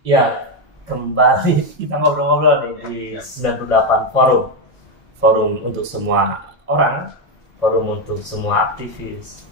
Ya, kembali kita ngobrol-ngobrol nih di 98 Forum untuk semua orang, forum untuk semua aktivis,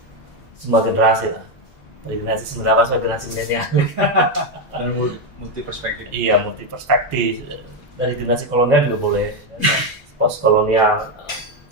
semua generasi lah. Dari generasi 98 sampai generasi milenial. Dan multi perspektif. Iya, multi perspektif. Dari generasi kolonial juga boleh, post kolonial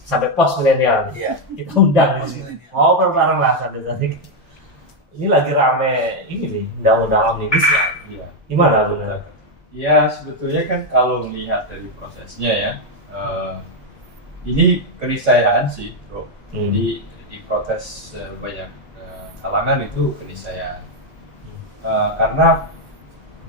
sampai post milenial. Iya. Kita undang Post ini. milenial. Ngobrol bareng lah sampai ini lagi rame ini nih, undang-undang omnibus ya. Iya. Gimana benar? Ya sebetulnya kan kalau melihat dari prosesnya ya, ini keniscayaan sih, bro. Jadi diprotes banyak kalangan itu keniscayaan. Karena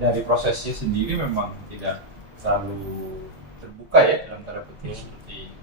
dari prosesnya sendiri memang tidak terlalu terbuka ya dalam tanda petik seperti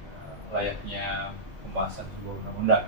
layaknya pembahasan sebuah undang-undang.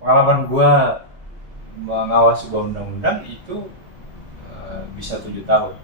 Pengalaman gua mengawasi sebuah undang-undang itu bisa 7 tahun.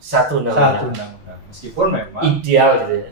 Satu undang-undang. Meskipun memang Ideal gitu ya.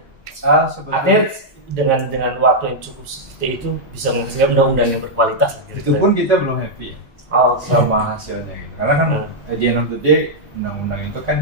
Artinya sebetulnya dengan waktu yang cukup seperti itu bisa menghasilkan undang-undang yang berkualitas. Gitu. itu pun kita belum happy ya, Oh, sama hasilnya gitu. Karena kan at the end of the day undang-undang itu kan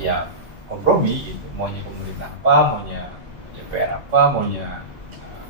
ya kompromi gitu. Maunya pemerintah apa, maunya DPR apa, maunya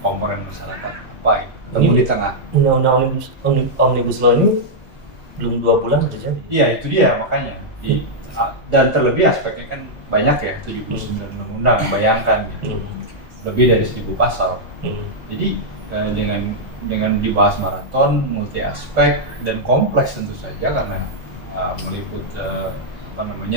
komponen masyarakat apa gitu. Temu di tengah. Undang-undang omnibus law ini belum 2 bulan sudah jadi. Iya itu dia makanya. Dan terlebih aspeknya kan banyak ya, 79 undang-undang, bayangkan gitu. Lebih dari 1000 pasal. Jadi dengan dibahas maraton, multi aspek dan kompleks tentu saja karena meliput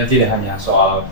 tidak hanya soal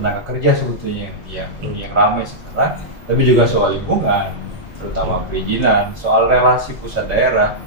tenaga kerja sebetulnya yang ramai sekarang, tapi juga soal lingkungan, terutama perizinan, soal relasi pusat daerah,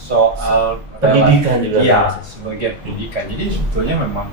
soal pendidikan juga. Iya, sebagian pendidikan. Jadi sebetulnya memang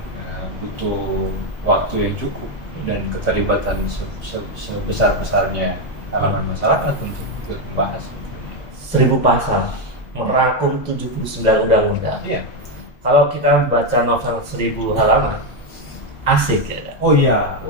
butuh waktu yang cukup dan keterlibatan sebesar-besarnya kalangan masyarakat untuk membahas 1000 pasal merangkum 79 undang-undang. Iya. Kalau kita baca novel 1000 halaman, asik ya. Oh iya.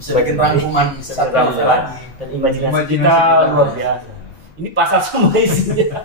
Bisa bikin rangkuman Bisa satu kita lagi. dan imajinasi Imajinasi kita kita luar biasa. Ini pasal semua isinya.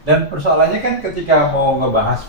Dan persoalannya kan ketika mau ngebahas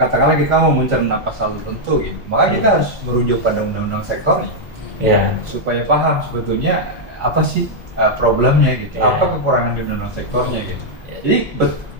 katakanlah kita mau mencerna pasal tertentu gitu, maka kita harus merujuk pada undang-undang sektornya. Iya. Supaya paham sebetulnya apa sih problemnya gitu, apa kekurangan di undang-undang sektornya gitu. Jadi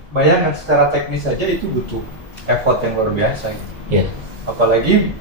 bayangkan secara teknis saja itu butuh effort yang luar biasa gitu. Iya. Apalagi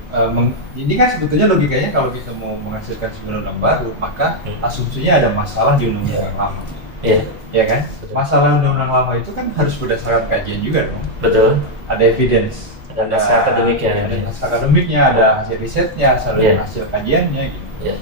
ini kan sebetulnya logikanya kalau kita mau menghasilkan sebuah undang baru, maka asumsinya ada masalah di undang-undang yang lama. Iya. Ya kan? Betul. Masalah undang-undang lama itu kan harus berdasarkan kajian juga dong. Betul. Ada evidence, Ada naskah akademiknya. ada naskah akademiknya, ada hasil risetnya, hasil kajiannya gitu. Iya.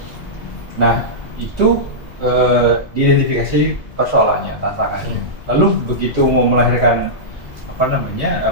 Nah, itu diidentifikasi persoalannya, tantangannya. Lalu begitu mau melahirkan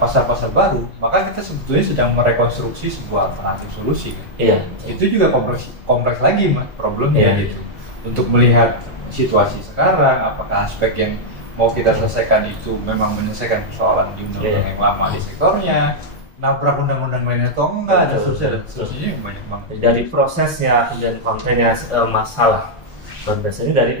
pasal-pasal baru, maka kita sebetulnya sedang merekonstruksi sebuah alternatif solusi kan. Iya. Itu juga kompleks lagi mas problemnya gitu. Untuk melihat situasi sekarang, apakah aspek yang mau kita selesaikan itu memang menyelesaikan persoalan di undang-undang yang lama di sektornya, nabrak undang-undang lainnya atau enggak, dan seterusnya banyak banget. Dari prosesnya kemudian kontennya masalah. Dan biasanya dari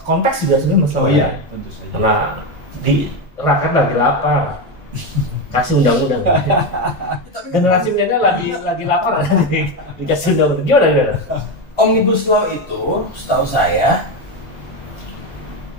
konteks juga sebenarnya masalah. Oh iya, tentu saja. Karena di rakyat lagi lapar, kasih undang-undang. Generasi milenial lagi lapar, dikasih undang-undang. Gimana? Omnibus Law itu, setahu saya,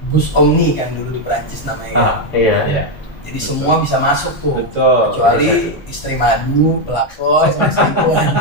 bus Omni kan dulu di Perancis namanya. Iya. Jadi semua bisa masuk tuh. Betul. Kecuali istri madu, pelakon, sama selingkuhan.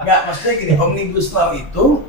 Enggak, maksudnya gini, Omnibus Law itu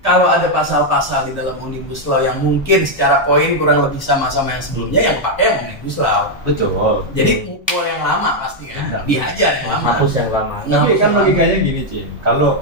kalau ada pasal-pasal di dalam Omnibus Law yang mungkin secara poin kurang lebih sama-sama yang sebelumnya, yang pakai yang Omnibus Law. Betul. Jadi mukul yang lama pasti kan, dihajar yang lama. Hapus yang lama. Tapi kan logikanya gini Cim, kalau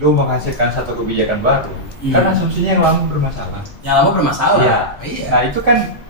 lu menghasilkan satu kebijakan baru, kan asumsinya yang lama bermasalah. Yang lama bermasalah. Iya. Nah itu kan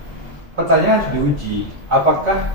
pertanyaan harus diuji, apakah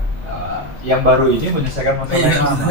yang baru ini menyelesaikan masalah yang lama?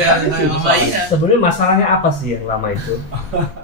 Sebenarnya masalahnya apa sih yang lama itu?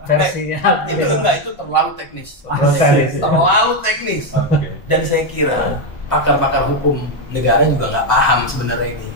Versinya. Itu terlalu teknis. Terlalu teknis. Okay. Dan saya kira pakar-pakar hukum negara juga nggak paham sebenarnya ini.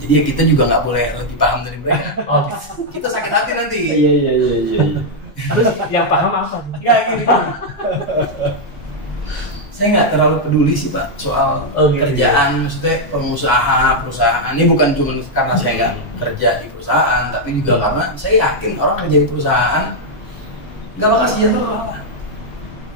Jadi ya kita juga nggak boleh lebih paham dari mereka. Kita sakit hati nanti. Iya. Terus yang paham apa? Ya gini. Saya nggak terlalu peduli sih Pak soal kerjaan, maksudnya perusahaan. Ini bukan cuma karena saya nggak kerja di perusahaan, tapi juga karena saya yakin orang kerja di perusahaan nggak bakal sejahtera.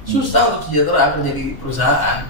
Susah untuk sejahtera kerja di perusahaan.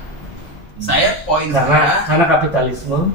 Saya poin karena kapitalisme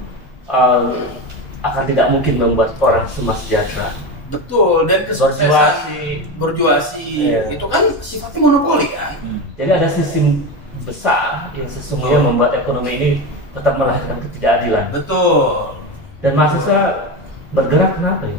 akan tidak mungkin membuat orang semua sejahtera. Betul, dan kesuksesan berjuasi itu kan sifatnya monopoli kan. Jadi ada sistem besar yang sesungguhnya membuat ekonomi ini tetap melahirkan ketidakadilan. Betul. Dan mahasiswa bergerak kenapa ya?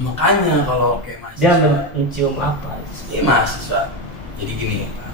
Makanya kalau kayak mahasiswa dia mencium apa? Iya mahasiswa. Jadi gini ya Pak.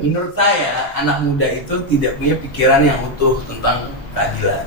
Menurut saya anak muda itu tidak punya pikiran yang utuh tentang keadilan.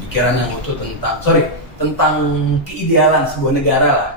Pikiran yang utuh tentang keidealan sebuah negara lah.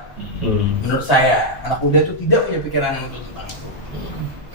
Menurut saya anak muda itu tidak punya pikiran yang utuh tentang itu.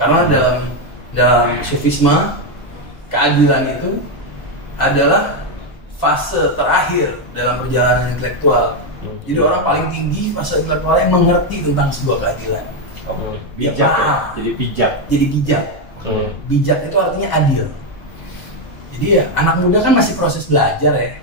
Karena dalam sufisme keadilan itu adalah fase terakhir dalam perjalanan intelektual. Jadi orang paling tinggi fase intelektualnya mengerti tentang sebuah keadilan. Bijak ya? Jadi bijak. Bijak itu artinya adil. Jadi ya anak muda kan masih proses belajar ya,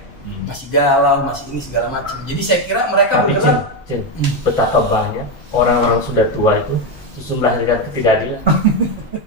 masih galau, masih ini segala macam. Jadi saya kira mereka bergerak. Betapa banyak orang-orang sudah tua itu justru melahirkan ketidakadilan.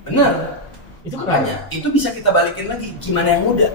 Benar. Itu makanya itu bisa kita balikin lagi gimana yang muda.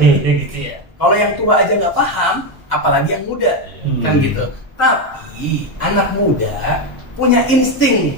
Gitu ya. Kalau yang tua aja nggak paham, apalagi yang muda, kan gitu. Tapi anak muda punya insting,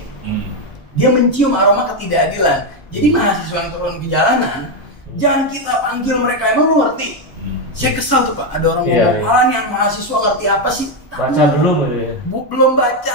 dia mencium aroma ketidakadilan. Jadi mahasiswa yang turun ke jalanan, jangan kita panggil mereka, emang lu ngerti? Saya kesal tuh Pak, ada orang ngomong, yang mahasiswa ngerti apa sih? Baca belum gitu ya? Belum baca.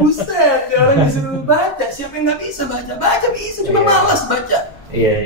Buset, dia orang disuruh baca, siapa yang nggak bisa baca? Baca bisa, cuma malas baca.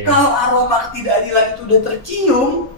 Kalau aroma ketidakadilan itu udah tercium,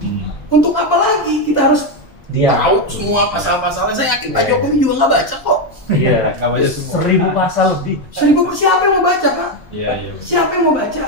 untuk apa lagi kita harus tahu semua pasal-pasalnya? Saya yakin Pak Jokowi juga nggak baca kok. Iya, nggak baca semua. 1000 pasal lebih. 1000 siapa yang mau baca Pak? Iya. Siapa yang mau baca?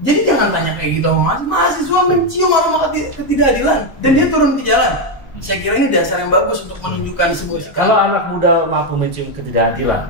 Jadi jangan tanya kayak gitu sama mahasiswa mencium aroma ketidakadilan dan dia turun ke jalan. Saya kira ini dasar yang bagus untuk menunjukkan sebuah sikap. Kalau anak muda mampu mencium ketidakadilan,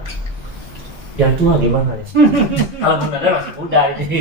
yang tua gimana ya? Kalau muda masih muda ini.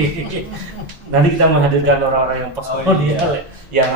Nanti kita menghadirkan orang-orang yang postkolonial, yang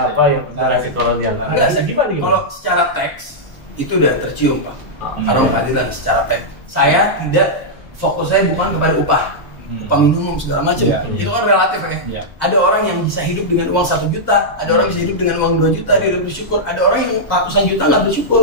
generasi kolonial. Enggak, gimana? Kalau secara teks itu udah tercium Pak. Aroma keadilan secara teks. Saya tidak, fokus saya bukan kepada upah minimum segala macam. Itu kan relatif ya. Ada orang yang bisa hidup dengan uang 1 juta, ada orang bisa hidup dengan uang 2 juta, dia udah bersyukur. Ada orang yang ratusan juta nggak bersyukur.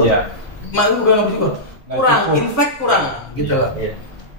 Malu bukan nggak bersyukur. Kurang, in fact kurang gitu loh.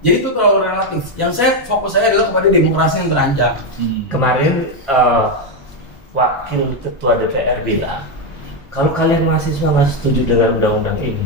Jadi itu terlalu relatif. Yang fokus saya adalah kepada demokrasi yang terancam. Kemarin wakil ketua DPR bilang, kalau kalian mahasiswa nggak setuju dengan undang-undang ini,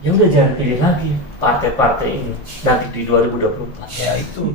ya udah jangan pilih lagi partai-partai ini nanti di 2024. Ya itu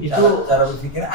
cara berpikir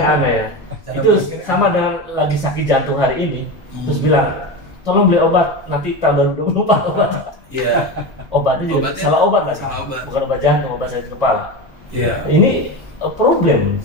aneh ya. Itu sama dengan lagi sakit jantung hari ini, terus bilang tolong beli obat nanti tahun 2024 obat. Iya. Obatnya juga salah obat lagi. Bukan obat jantung, obat sakit kepala. Iya. Ini problem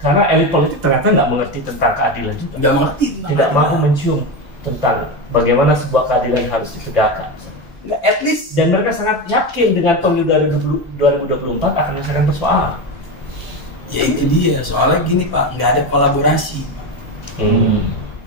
karena elit politik ternyata nggak mengerti tentang keadilan juga. Nggak mengerti. Tidak mampu mencium tentang bagaimana sebuah keadilan harus ditegakkan. At least, dan mereka sangat yakin dengan pemilu 2024 akan menyelesaikan persoalan. Ya itu dia, soalnya gini Pak, nggak ada kolaborasi.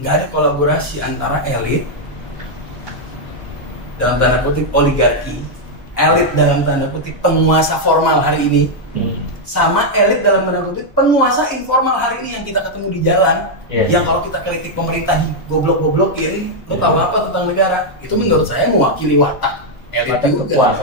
Nggak ada kolaborasi antara elit dalam tanda kutip oligarki, elit dalam tanda kutip penguasa formal hari ini, sama elit dalam tanda kutip penguasa informal hari ini yang kita ketemu di jalan, yang kalau kita kritik pemerintah di goblok-goblokin, lo tahu apa tentang negara? Itu menurut saya mewakili watak elit juga,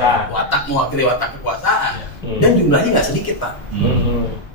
mewakili watak kekuasaan, dan jumlahnya nggak sedikit Pak.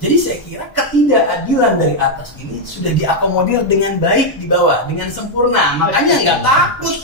Jadi saya kira ketidakadilan dari atas ini sudah diakomodir dengan baik di bawah, dengan sempurna, makanya nggak takut.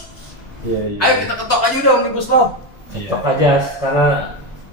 Ayo kita ketok aja udah Omnibus Law. Ketok aja, karena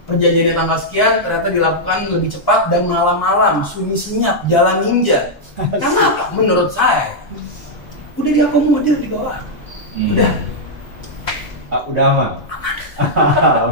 perjanjiannya tanggal sekian ternyata dilakukan lebih cepat dan malam-malam, sunyi senyap, jalan ninja. Karena apa? Menurut saya udah diakomodir di bawah. Udah aman.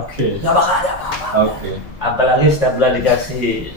Oke. Gak bakal ada apa-apa. Apalagi setiap bulan dikasih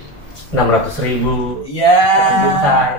600.000. Iya.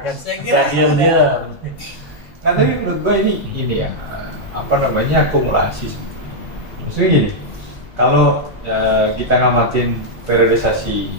Kan saya kira diam. Nah tapi menurut gue ini ya akumulasi. Maksudnya gini, kalau kita ngamatin periodisasi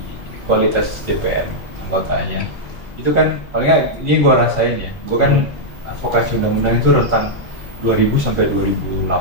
kualitas DPR, anggotanya itu kan paling nggak ini gue rasain ya, gue kan advokasi undang-undang itu rentang 2000 sampai 2008,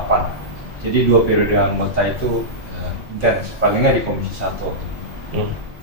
jadi 2 periode anggota itu intens, paling nggak di Komisi 1.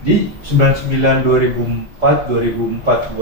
Di 99, 2004, 2004,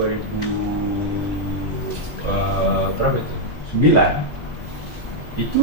2000 berapa itu? 9 itu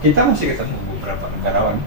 kita masih ketemu beberapa negarawan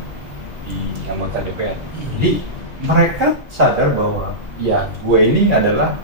di anggota DPR. Jadi mereka sadar bahwa ya gue ini adalah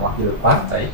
wakil partai,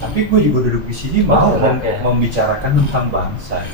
tapi gue juga duduk di sini mau membicarakan tentang bangsa.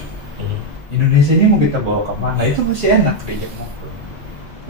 Indonesia ini mau kita bawa kemana? Itu masih enak diajak ngobrol.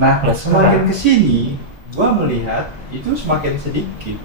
Nah, semakin kesini, gue melihat itu semakin sedikit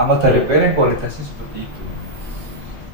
anggota DPR yang kualitasnya seperti itu.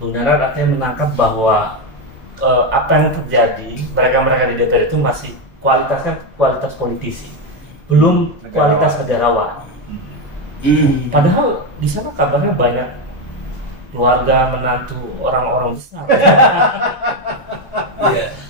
Bung Danar artinya menangkap bahwa apa yang terjadi mereka di DPR itu masih kualitasnya kualitas politisi, belum kualitas negarawan. Padahal di sana kabarnya banyak keluarga, menantu, orang-orang besar.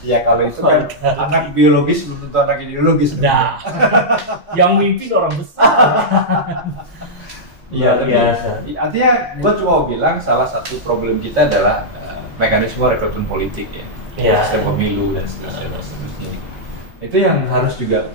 Ya kalau itu kan anak biologis belum tentu anak ideologis. Nah, yang mimpin orang besar. Iya, biasa. Artinya gue cuma bilang salah satu problem kita adalah mekanisme rekrutmen politik ya, sistem pemilu dan seterusnya. Itu yang harus juga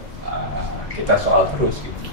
kita soal terus gitu.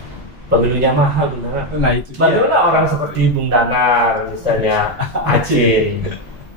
Pemilunya mahal benar. Nah itu bagaimana orang seperti Bung Danar misalnya Acin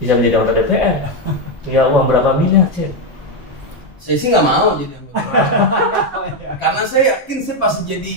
bisa menjadi anggota DPR? Ya uang berapa miliar, Acin? Saya sih nggak mau jadi anggota. Karena saya yakin saya pasti jadi.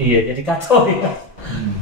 Iya, jadi kacau ya.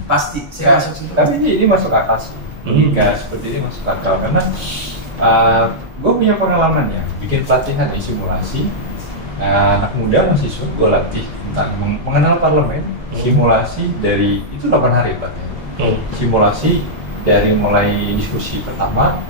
Pasti saya masuk situ. Tapi ini masuk akal sih. Jika seperti ini masuk akal karena gue punya pengalaman ya, bikin pelatihan di simulasi. Anak muda mahasiswa gue latih tentang mengenal parlemen, simulasi dari itu 8 hari pelatihan. Simulasi dari mulai diskusi pertama.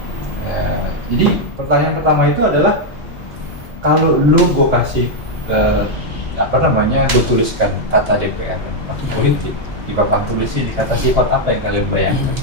Jadi pertanyaan pertama itu adalah kalau lu gue kasih gue tuliskan kata DPR atau politik di papan tulis ini kata sifat apa yang kalian bayangkan?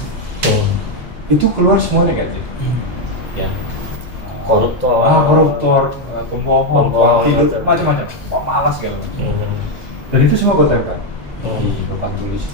Itu keluar semua negatif. Ya. Koruptor, pembohong, hidup, macam-macam, malas segala macam. Dan itu semua gue tempel di papan tulis.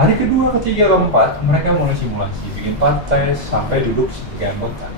Hari kedua, ketiga, keempat, mereka mulai simulasi, bikin partai sampai duduk sebagai anggota.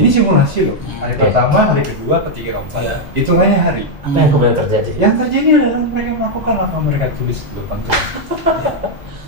Ini simulasi loh. Hari pertama, hari kedua, ketiga, keempat. Hitungannya hari. Apa yang kemudian terjadi? Yang terjadi adalah mereka melakukan apa mereka tulis di papan tulis.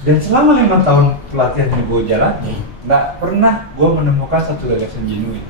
Dan selama 5 tahun pelatihan yang gue jalani, nggak pernah gue menemukan satu gagasan genuine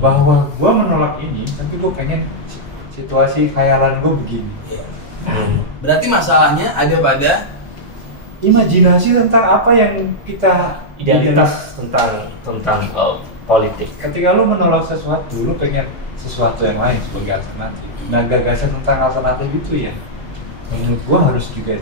bahwa gue menolak ini, tapi gue pengen situasi khayalan gue begini. Berarti masalahnya ada pada imajinasi tentang apa yang kita identitas tentang politik. Ketika lu menolak sesuatu, lu pengen sesuatu yang lain sebagai alternatif. Nah, gagasan tentang alternatif itu ya menurut gue harus juga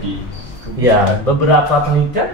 ya, beberapa penelitian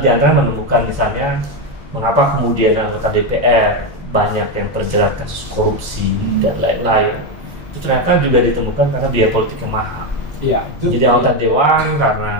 di antara menemukan misalnya mengapa kemudian anggota DPR banyak yang terjerat kasus korupsi dan lain-lain. Itu ternyata juga ditemukan karena biaya politik yang mahal. Iya. Jadi anggota dewan karena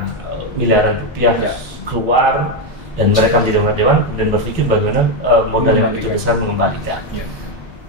miliaran rupiah keluar dan mereka menjadi anggota dewan kemudian berpikir bagaimana modal yang begitu besar mengembalikan.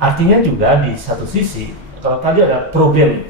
Artinya juga di satu sisi kalau tadi ada problem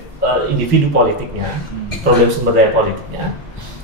individu politiknya, problem sumber daya politiknya,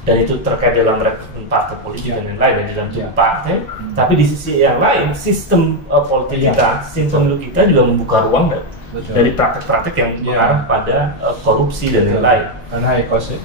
dan itu terkait dalam rekrutmen partai politik dan lain-lain dan di dalam tubuh partai. Tapi di sisi yang lain, sistem politik kita, sistem pemilu kita juga membuka ruang dari praktek-praktek yang mengarah pada korupsi dan lain-lain. Karena high cost.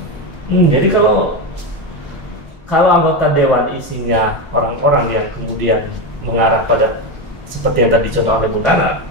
Jadi kalau anggota dewan isinya orang-orang yang kemudian mengarah pada seperti yang tadi contoh oleh Bung Danar,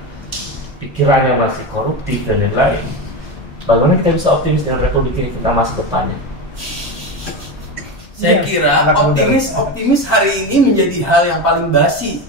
pikirannya masih koruptif dan lain-lain, bagaimana kita bisa optimis dengan republik ini tentang masa depannya? Saya kira optimis hari ini menjadi hal yang paling basi.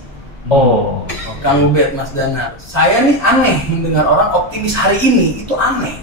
Kang Ubed, Mas Danar, saya nih aneh mendengar orang optimis hari ini, itu aneh.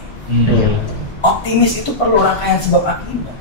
Optimis itu perlu rangkaian sebab akibat.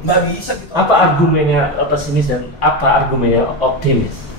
Nggak bisa gitu. Apa argumennya pesimis dan apa argumennya optimis?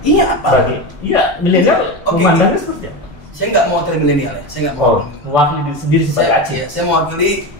Iya apa? Milenial memandangnya seperti apa? Saya nggak mau milenial ya, saya nggak mau. Mewakili diri sendiri sebagai Aceh. Saya mewakili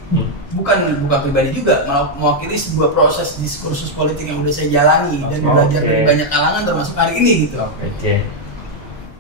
bukan pribadi juga, mewakili sebuah proses diskursus politik yang udah saya jalani dan belajar dari banyak kalangan termasuk hari ini gitu.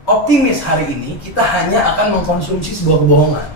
Optimis hari ini kita hanya akan mengkonsumsi sebuah kebohongan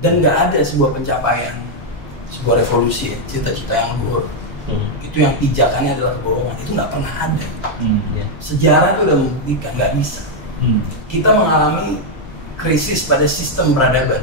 dan nggak ada sebuah pencapaian sebuah revolusi ya, cita-cita yang luhur. Itu yang pijakannya adalah kebohongan, itu nggak pernah ada. Sejarah itu udah membuktikan nggak bisa. Kita mengalami krisis pada sistem peradaban.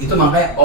Itu makanya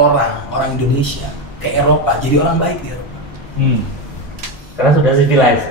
orang Indonesia ke Eropa jadi orang baik di Eropa. Karena sudah civilized.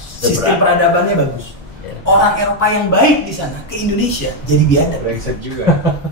Sistem peradabannya bagus. Orang Eropa yang baik di sana ke Indonesia jadi biadab. Brengsek juga.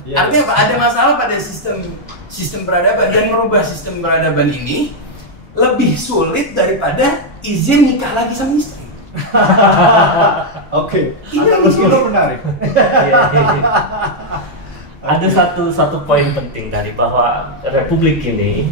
Artinya apa? Ada masalah pada sistem peradaban, dan merubah sistem peradaban ini lebih sulit daripada izin nikah lagi sama istri. Oke. Ini Itu menarik. Ada satu poin penting dari bahwa Republik ini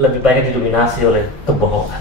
lebih banyak didominasi oleh kebohongan,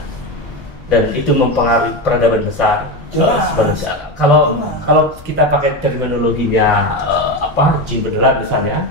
dan itu mempengaruhi peradaban besar sebuah negara. Kalau kita pakai terminologinya Jim Beneran misalnya,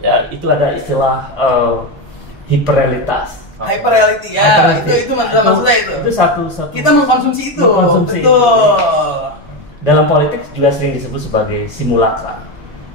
ya, itu ada istilah hiperrealitas. Hyperreality ya, itu maksudnya itu. Itu satu. Kita mengkonsumsi itu. Mengkonsumsi betul. Itu. Dalam politik juga sering disebut sebagai simulacra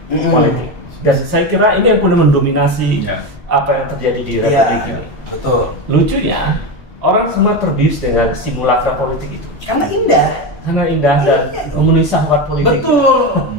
politik. Dan saya kira ini yang kemudian mendominasi apa yang terjadi di Republik ini. Betul. Lucunya, orang semua terbius dengan simulacra politik itu. Karena indah Dan memenuhi syahwat politik. Betul.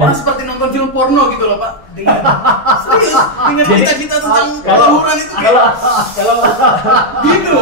Orang seperti nonton film porno gitu loh Pak. Dengan cita-cita tentang keluhuran itu kalau gitu.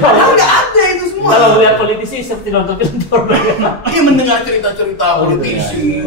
Padahal nggak ada itu semua. Kalau melihat politisi seperti nonton film porno. Dia mendengar cerita-cerita politisi,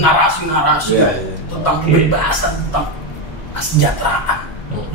narasi-narasi tentang kebebasan, tentang kesejahteraan.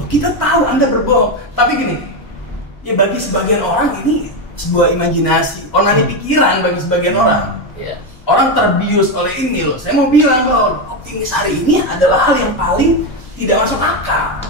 Kita tahu Anda berbohong, tapi gini, ya bagi sebagian orang ini sebuah imajinasi, onani pikiran bagi sebagian orang. Orang terbius oleh ini loh. Saya mau bilang bahwa optimis hari ini adalah hal yang paling tidak masuk akal.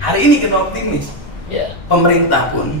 Hari ini kita optimis. Pemerintah pun,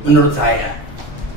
menurut saya,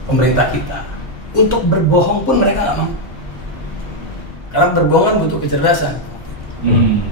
pemerintah kita untuk berbohong pun mereka nggak mau. Karena berbohong kan butuh kecerdasan.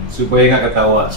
Supaya nggak ketahuan.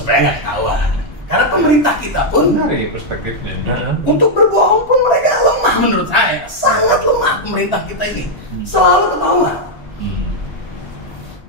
Karena pemerintah kita pun dari perspektifnya. Untuk berbohong pun mereka lemah menurut saya. Sangat lemah pemerintah kita ini. Selalu ketahuan.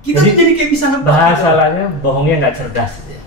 Kita jadi kayak bisa nebak. Masalahnya bohongnya nggak cerdas ya.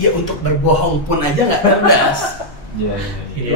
Ya untuk berbohong pun aja nggak cerdas.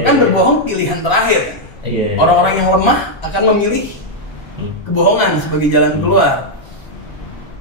Kan berbohong pilihan terakhir. Orang-orang yang lemah akan memilih kebohongan sebagai jalan keluar.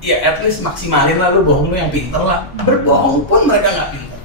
Ya at least maksimalin lah lu bohong lu yang pinter lah. Berbohong pun mereka nggak pinter.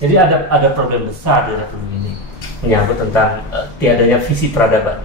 Jadi ada problem besar di Republik ini menyangkut tentang tiadanya visi peradaban.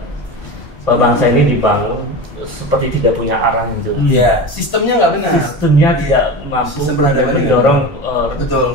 Bahwa bangsa ini dibangun seperti tidak punya arah yang jelas. Iya, sistemnya nggak benar. Sistemnya tidak mampu mendorong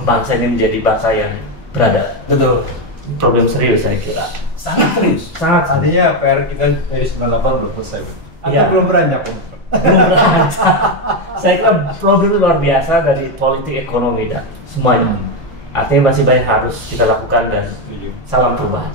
bangsa ini menjadi bangsa yang beradab. Betul. Problem serius saya kira. Sangat serius. Sangat. Artinya PR kita dari 98 belum selesai. Atau belum beranjak, Om? Belum beranjak. Saya kira problem itu luar biasa dari politik, ekonomi dan semuanya. Artinya masih banyak harus kita lakukan dan salam perubahan.